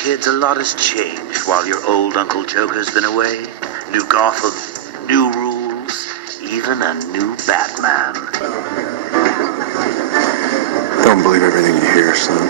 kids, a lot has changed while your old Uncle Joker's been away. New Gotham, new rules, even a new Batman. Don't believe everything you hear, son.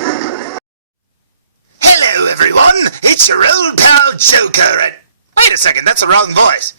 Hello, everyone. It's your old pal Joker and... Wait a second, that's the wrong voice.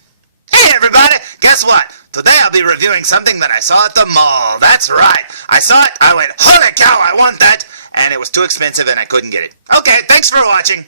Hey, everybody. Guess what? Today I'll be reviewing something that I saw at the mall. That's right. I saw it, I went, holy cow, I want that. And it was too expensive and I couldn't get it. Okay, thanks for watching.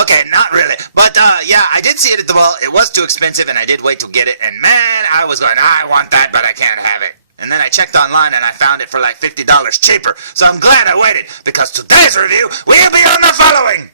Okay, not really. But, yeah, I did see it at the mall. It was too expensive and I did wait to get it. And man, I was going, I want that, but I can't have it. And then I checked online and I found it for like $50 cheaper. So I'm glad I waited, because today's review will be on the following.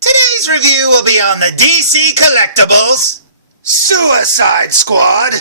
Today's review will be on the DC Collectibles Suicide Squad,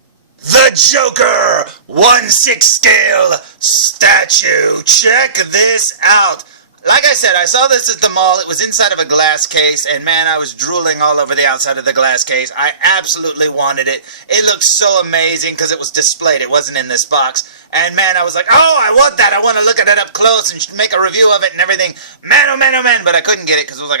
the Joker 1/6 scale statue. Check this out. Like I said, I saw this at the mall. It was inside of a glass case, and man, I was drooling all over the outside of the glass case. I absolutely wanted it. It looked so amazing because it was displayed. It wasn't in this box. And man, I was like, oh, I want that. I want to look at it up close and make a review of it and everything. Man, oh man, oh man. But I couldn't get it because it was like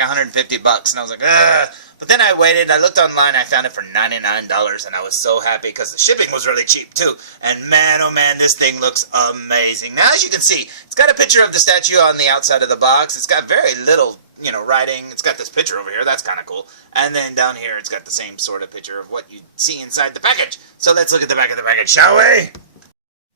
$150. And I was like, ugh. But then I waited, I looked online, I found it for $99, and I was so happy because the shipping was really cheap too. And man, oh man, this thing looks amazing. Now, as you can see, it's got a picture of the statue on the outside of the box. It's got very little, writing. It's got this picture over here, that's kind of cool. And then down here, it's got the same sort of picture of what you see inside the package. So let's look at the back of the package, shall we?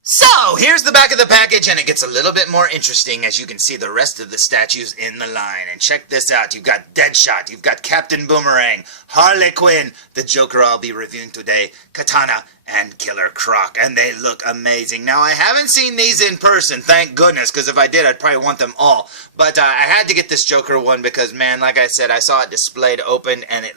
So, here's the back of the package, and it gets a little bit more interesting as you can see the rest of the statues in the line. And check this out. You've got Deadshot, you've got Captain Boomerang, Harley Quinn, the Joker I'll be reviewing today, Katana, and Killer Croc, and they look amazing. Now, I haven't seen these in person, thank goodness, because if I did, I'd probably want them all. But I had to get this Joker one because, man, like I said, I saw it displayed open, and it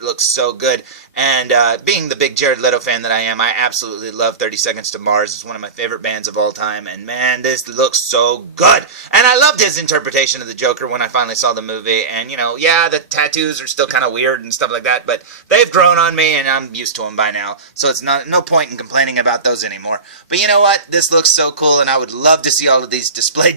looks so good. And being the big Jared Leto fan that I am, I absolutely love 30 Seconds to Mars. It's one of my favorite bands of all time, and man, this looks so good. And I loved his interpretation of the Joker when I finally saw the movie. And, yeah, the tattoos are still kind of weird and stuff like that, but they've grown on me, and I'm used to them by now. So it's no point in complaining about those anymore. But you know what? This looks so cool, and I would love to see all of these displayed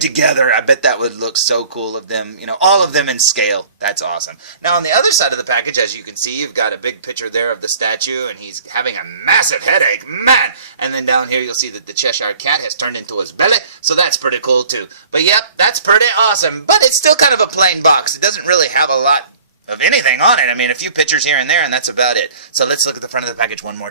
together. I bet that would look so cool of them, all of them in scale. That's awesome. Now, on the other side of the package, as you can see, you've got a big picture there of the statue, and he's having a massive headache, man! And then down here, you'll see that the Cheshire Cat has turned into his belly, so that's pretty cool, too. But yep, that's pretty awesome. But it's still kind of a plain box. It doesn't really have a lot of anything on it. I mean, a few pictures here and there, and that's about it. So let's look at the front of the package one more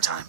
time.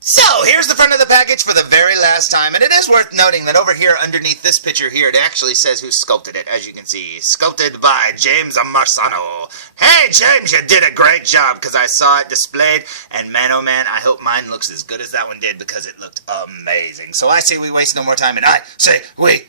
So, here's the front of the package for the very last time, and it is worth noting that over here, underneath this picture here, it actually says who sculpted it, as you can see. Sculpted by James Marsano. Hey, James, you did a great job, because I saw it displayed, and man, oh man, I hope mine looks as good as that one did, because it looked amazing. So I say we waste no more time, and I say we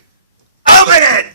open it!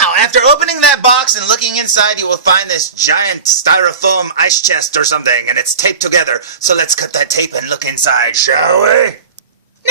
Now, after opening that box and looking inside, you will find this giant styrofoam ice chest or something, and it's taped together. So let's cut that tape and look inside, shall we?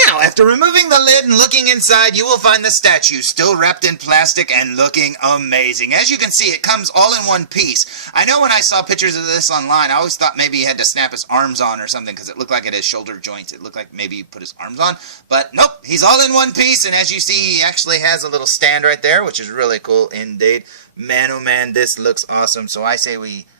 Now, after removing the lid and looking inside, you will find the statue still wrapped in plastic and looking amazing. As you can see, it comes all in one piece. I know when I saw pictures of this online, I always thought maybe he had to snap his arms on or something because it looked like it has shoulder joints. It looked like maybe he put his arms on, but nope, he's all in one piece, and as you see, he actually has a little stand right there, which is really cool indeed. Man, oh man, this looks awesome, so I say we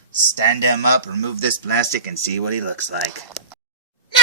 stand him up, remove this plastic, and see what he looks like.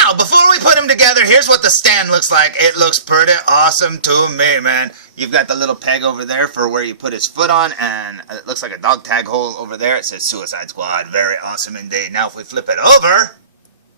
Now, before we put them together, here's what the stand looks like. It looks pretty awesome to me, man. You've got the little peg over there for where you put his foot on, and it looks like a dog tag hole over there. It says Suicide Squad. Very awesome indeed. Now, if we flip it over,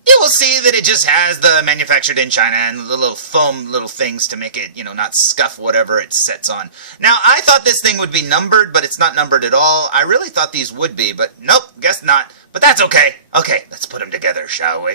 you will see that it just has the manufactured in China and the little foam little things to make it, not scuff whatever it sets on. Now, I thought this thing would be numbered, but it's not numbered at all. I really thought these would be, but nope, guess not. But that's okay. Okay, let's put them together, shall we?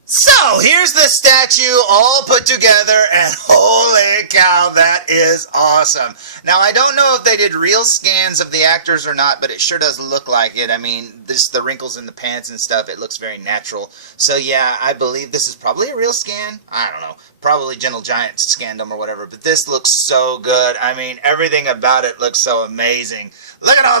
So, here's the statue all put together, and holy cow, that is awesome. Now, I don't know if they did real scans of the actors or not, but it sure does look like it. I mean, the wrinkles in the pants and stuff, it looks very natural. So, yeah, I believe this is probably a real scan. I don't know. Probably Gentle Giant scanned them or whatever, but this looks so good. I mean, everything about it looks so amazing. Look at all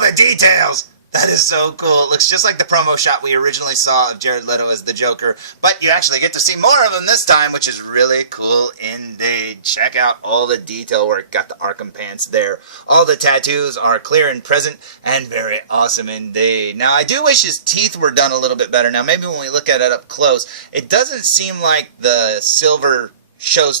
the details. That is so cool. It looks just like the promo shot we originally saw of Jared Leto as the Joker, but you actually get to see more of him this time, which is really cool indeed. Check out all the detail work. Got the Arkham pants there. All the tattoos are clear and present and very awesome indeed. Now, I do wish his teeth were done a little bit better. Now, maybe when we look at it up close, it doesn't seem like the silver shows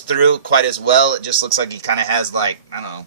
through quite as well. It just looks like he kind of has, like, I don't know,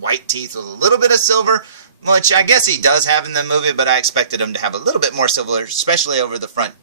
white teeth with a little bit of silver, which I guess he does have in the movie, but I expected him to have a little bit more silver, especially over the front,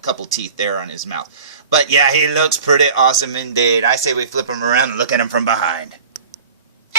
couple teeth there on his mouth. But yeah, he looks pretty awesome indeed. I say we flip him around and look at him from behind.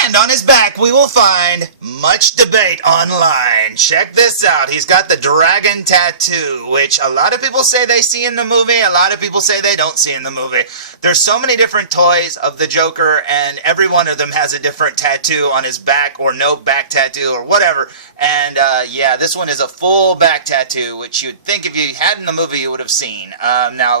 And on his back, we will find much debate online. Check this out. He's got the dragon tattoo, which a lot of people say they see in the movie. A lot of people say they don't see in the movie. There's so many different toys of the Joker, and every one of them has a different tattoo on his back, or no back tattoo, or whatever. And yeah, this one is a full back tattoo, which you'd think if you had in the movie you would have seen. Now, a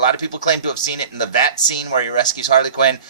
lot of people claim to have seen it in the Vat scene where he rescues Harley Quinn.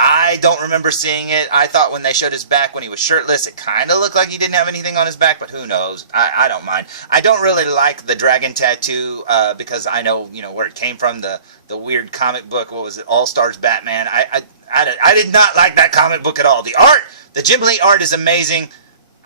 I don't remember seeing it. I thought when they showed his back when he was shirtless, it kind of looked like he didn't have anything on his back, but who knows? I don't mind. I don't really like the dragon tattoo because I know, where it came from, the weird comic book, what was it, All-Stars Batman. I did not like that comic book at all. The art, the Jim Lee art is amazing.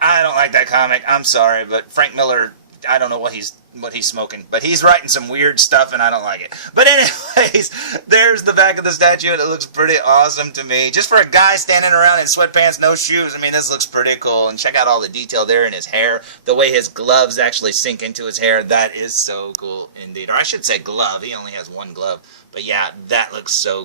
I don't like that comic. I'm sorry, but Frank Miller, I don't know what he's smoking, but he's writing some weird stuff and I don't like it. But anyways, there's the back of the statue and it looks pretty awesome to me. Just for a guy standing around in sweatpants, no shoes, I mean, this looks pretty cool. And check out all the detail there in his hair, the way his gloves actually sink into his hair. That is so cool indeed. Or I should say glove, he only has one glove. But yeah, that looks so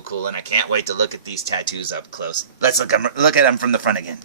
cool and I can't wait to look at these tattoos up close. Let's look at them from the front again.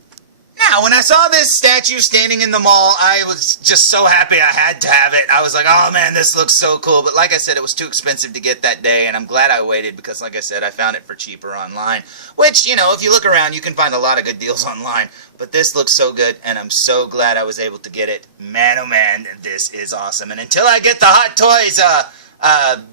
Now, when I saw this statue standing in the mall, I was just so happy I had to have it. I was like, oh man, this looks so cool. But like I said, it was too expensive to get that day, and I'm glad I waited because, like I said, I found it for cheaper online. Which, if you look around, you can find a lot of good deals online. But this looks so good, and I'm so glad I was able to get it. Man, oh man, this is awesome. And until I get the Hot Toys,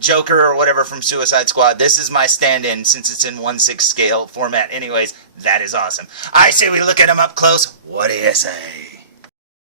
Joker or whatever from Suicide Squad, this is my stand-in since it's in 1/6 scale format. Anyways, that is awesome. I say we look at him up close. What do you say?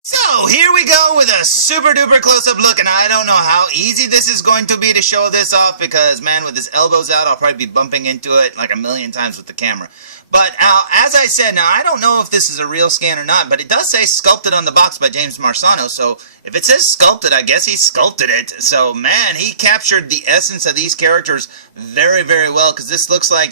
So, here we go with a super duper close-up look, and I don't know how easy this is going to be to show this off because, man, with his elbows out, I'll probably be bumping into it like a million times with the camera. But as I said, now I don't know if this is a real scan or not, but it does say sculpted on the box by James Marsano, so if it says sculpted, I guess he sculpted it. So man, he captured the essence of these characters very, very well, because this looks like,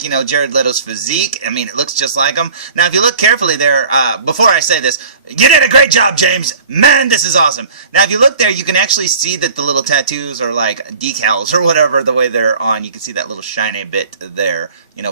Jared Leto's physique. I mean, it looks just like him. Now, if you look carefully there, before I say this, you did a great job, James! Man, this is awesome! Now, if you look there, you can actually see that the little tattoos are like decals or whatever, the way they're on. You can see that little shiny bit there,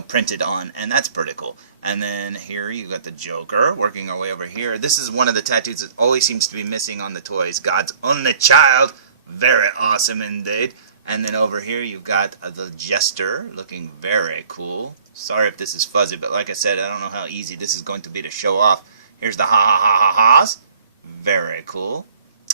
printed on, and that's pretty cool. And then here you got the Joker, working our way over here. This is one of the tattoos that always seems to be missing on the toys. God's only child. Very awesome indeed. And then over here you've got the Jester, looking very cool. Sorry if this is fuzzy, but like I said, I don't know how easy this is going to be to show off. Here's the ha-ha-ha-ha-ha's. Very cool.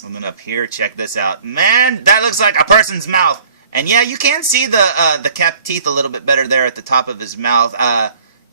And then up here, check this out. Man, that looks like a person's mouth. And yeah, you can see the capped teeth a little bit better there at the top of his mouth.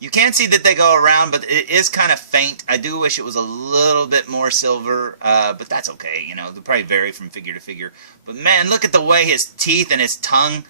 You can see that they go around, but it is kind of faint. I do wish it was a little bit more silver, but that's okay. They'll probably vary from figure to figure. But man, look at the way his teeth and his tongue.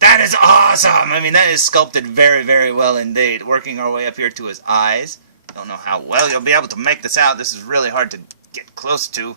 That is awesome! I mean, that is sculpted very, very well indeed. Working our way up here to his eyes. Don't know how well you'll be able to make this out. This is really hard to get close to.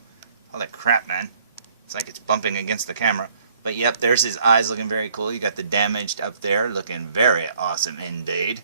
Holy crap, man. It's like it's bumping against the camera. But yep, there's his eyes looking very cool. You got the damaged up there looking very awesome indeed.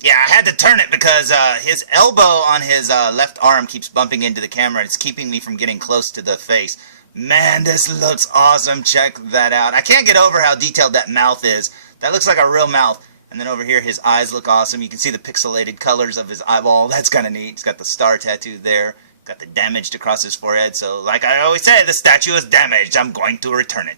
Yeah, I had to turn it because his elbow on his left arm keeps bumping into the camera. It's keeping me from getting close to the face. Man, this looks awesome. Check that out. I can't get over how detailed that mouth is. That looks like a real mouth. And then over here, his eyes look awesome. You can see the pixelated colors of his eyeball. That's kind of neat. He's got the star tattoo there. Got the damaged across his forehead. So, like I always say, the statue is damaged. I'm going to return it.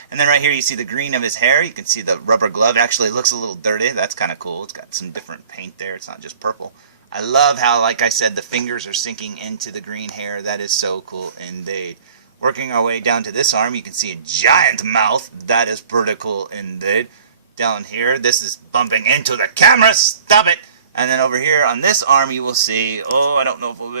And then right here, you see the green of his hair. You can see the rubber glove. Actually, looks a little dirty. That's kind of cool. It's got some different paint there. It's not just purple. I love how, like I said, the fingers are sinking into the green hair. That is so cool indeed. Working our way down to this arm, you can see a giant mouth. That is pretty cool indeed. Down here, this is bumping into the camera. Stop it! And then over here on this arm you will see, oh, I don't know if we'll be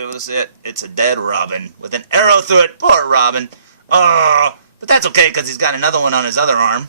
able to see it. It's a dead robin with an arrow through it. Poor robin. Oh, but that's okay because he's got another one on his other arm.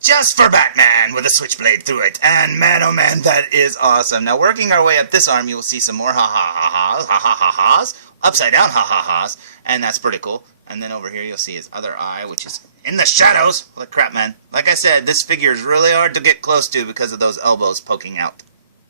Just for Batman with a switchblade through it. And man, oh man, that is awesome. Now working our way up this arm, you will see some more ha-ha-ha-ha's, upside down ha-ha-ha's, and that's pretty cool. And then over here you'll see his other eye, which is in the shadows. Holy crap, man. Like I said, this figure is really hard to get close to because of those elbows poking out.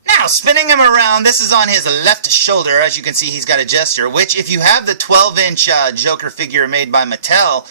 Now, spinning him around, this is on his left shoulder. As you can see, he's got a gesture, which if you have the 12-inch Joker figure made by Mattel,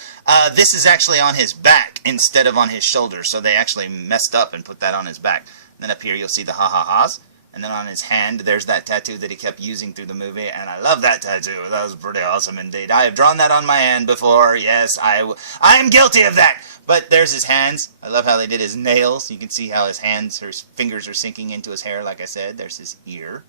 this is actually on his back instead of on his shoulder. So they actually messed up and put that on his back. And then up here, you'll see the ha-ha-ha's. And then on his hand, there's that tattoo that he kept using through the movie. And I love that tattoo. That was pretty awesome indeed. I have drawn that on my hand before. Yes, I am guilty of that. But there's his hands. I love how they did his nails. You can see how his hands, his fingers are sinking into his hair, like I said. There's his ear.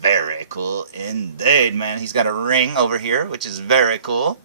Very cool indeed, man. He's got a ring over here, which is very cool.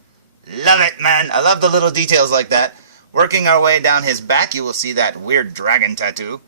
Love it, man. I love the little details like that. Working our way down his back, you will see that weird dragon tattoo.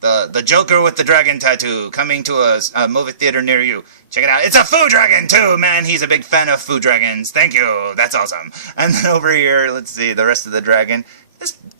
The Joker with the dragon tattoo coming to a movie theater near you. Check it out. It's a Foo Dragon too, man. He's a big fan of Foo Dragons. Thank you. That's awesome. And then over here, let's see the rest of the dragon.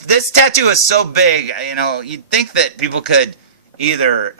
This tattoo is so big, you know, you'd think that people could either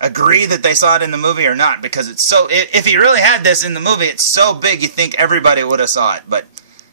agree that they saw it in the movie or not, because it's so, if he really had this in the movie, it's so big you think everybody would have saw it, but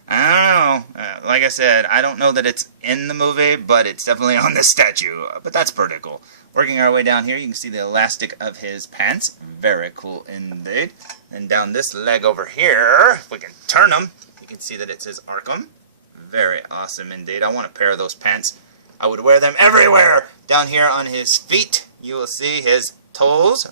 I don't know. Like I said, I don't know that it's in the movie, but it's definitely on this statue, but that's pretty cool. Working our way down here, you can see the elastic of his pants. Very cool indeed. And down this leg over here, if we can turn them, you can see that it says Arkham. Very awesome indeed. I want a pair of those pants. I would wear them everywhere. Down here on his feet, you will see his toes.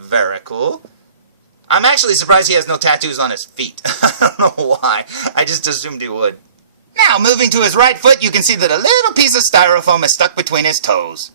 Very cool. I'm actually surprised he has no tattoos on his feet. I don't know why. I just assumed he would. Now, moving to his right foot, you can see that a little piece of styrofoam is stuck between his toes.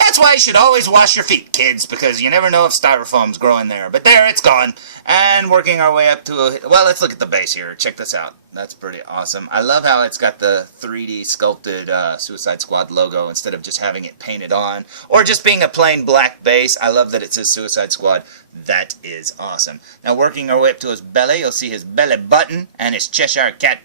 That's why you should always wash your feet, kids, because you never know if styrofoam's growing there. But there, it's gone. And working our way up to well, let's look at the base here. Check this out. That's pretty awesome. I love how it's got the 3D sculpted Suicide Squad logo instead of just having it painted on. Or just being a plain black base. I love that it says Suicide Squad. That is awesome. Now, working our way up to his belly, you'll see his belly button and his Cheshire Cat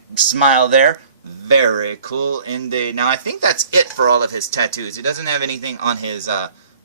smile there. Very cool indeed. Now, I think that's it for all of his tattoos. He doesn't have anything on his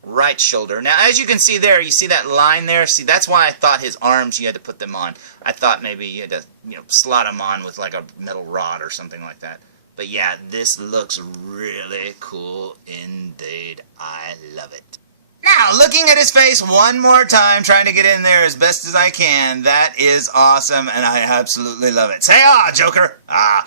right shoulder. Now, as you can see there, you see that line there? See, that's why I thought his arms, you had to put them on. I thought maybe you had to, slot them on with like a metal rod or something like that. But yeah, this looks really cool indeed. I love it. Now, looking at his face one more time, trying to get in there as best as I can. That is awesome, and I absolutely love it. Say ah, Joker! Ah.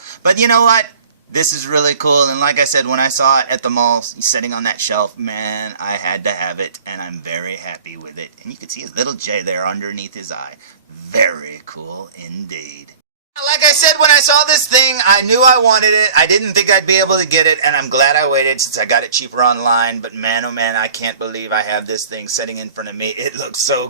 But you know what? This is really cool, and like I said, when I saw it at the mall, sitting on that shelf, man, I had to have it, and I'm very happy with it. And you can see his little J there underneath his eye. Very cool indeed. Like I said, when I saw this thing, I knew I wanted it. I didn't think I'd be able to get it, and I'm glad I waited since I got it cheaper online. But man, oh man, I can't believe I have this thing sitting in front of me. It looks so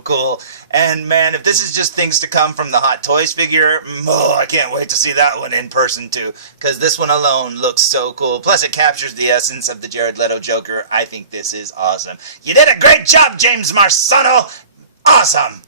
cool. And man, if this is just things to come from the Hot Toys figure, I can't wait to see that one in person too. Because this one alone looks so cool. Plus, it captures the essence of the Jared Leto Joker. I think this is awesome. You did a great job, James Marsano. Awesome.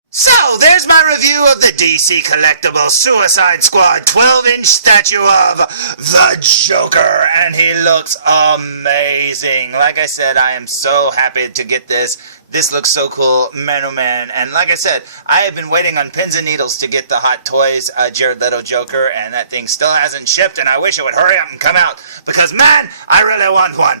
So, there's my review of the DC Collectibles Suicide Squad 12-inch statue of the Joker, and he looks amazing. Like I said, I am so happy to get this. This looks so cool, man oh man. And like I said, I have been waiting on pins and needles to get the Hot Toys Jared Leto Joker, and that thing still hasn't shipped, and I wish it would hurry up and come out, because man, I really want one.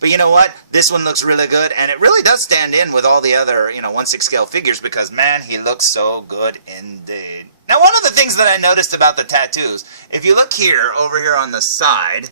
But you know what? This one looks really good, and it really does stand in with all the other, 1/6 scale figures, because man, he looks so good indeed. Now, one of the things that I noticed about the tattoos, if you look here, over here on the side,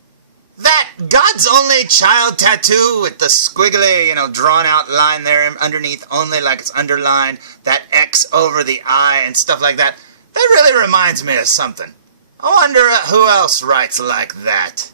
that God's Only Child tattoo with the squiggly, drawn out line there underneath, only like it's underlined, that X over the I and stuff like that, that really reminds me of something. I wonder who else writes like that.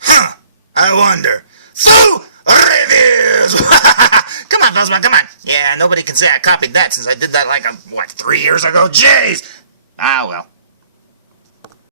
Huh, I wonder. So, reviews! Come on, felzbug, come on. Yeah, nobody can say I copied that since I did that 3 years ago. Jeez! Ah, well.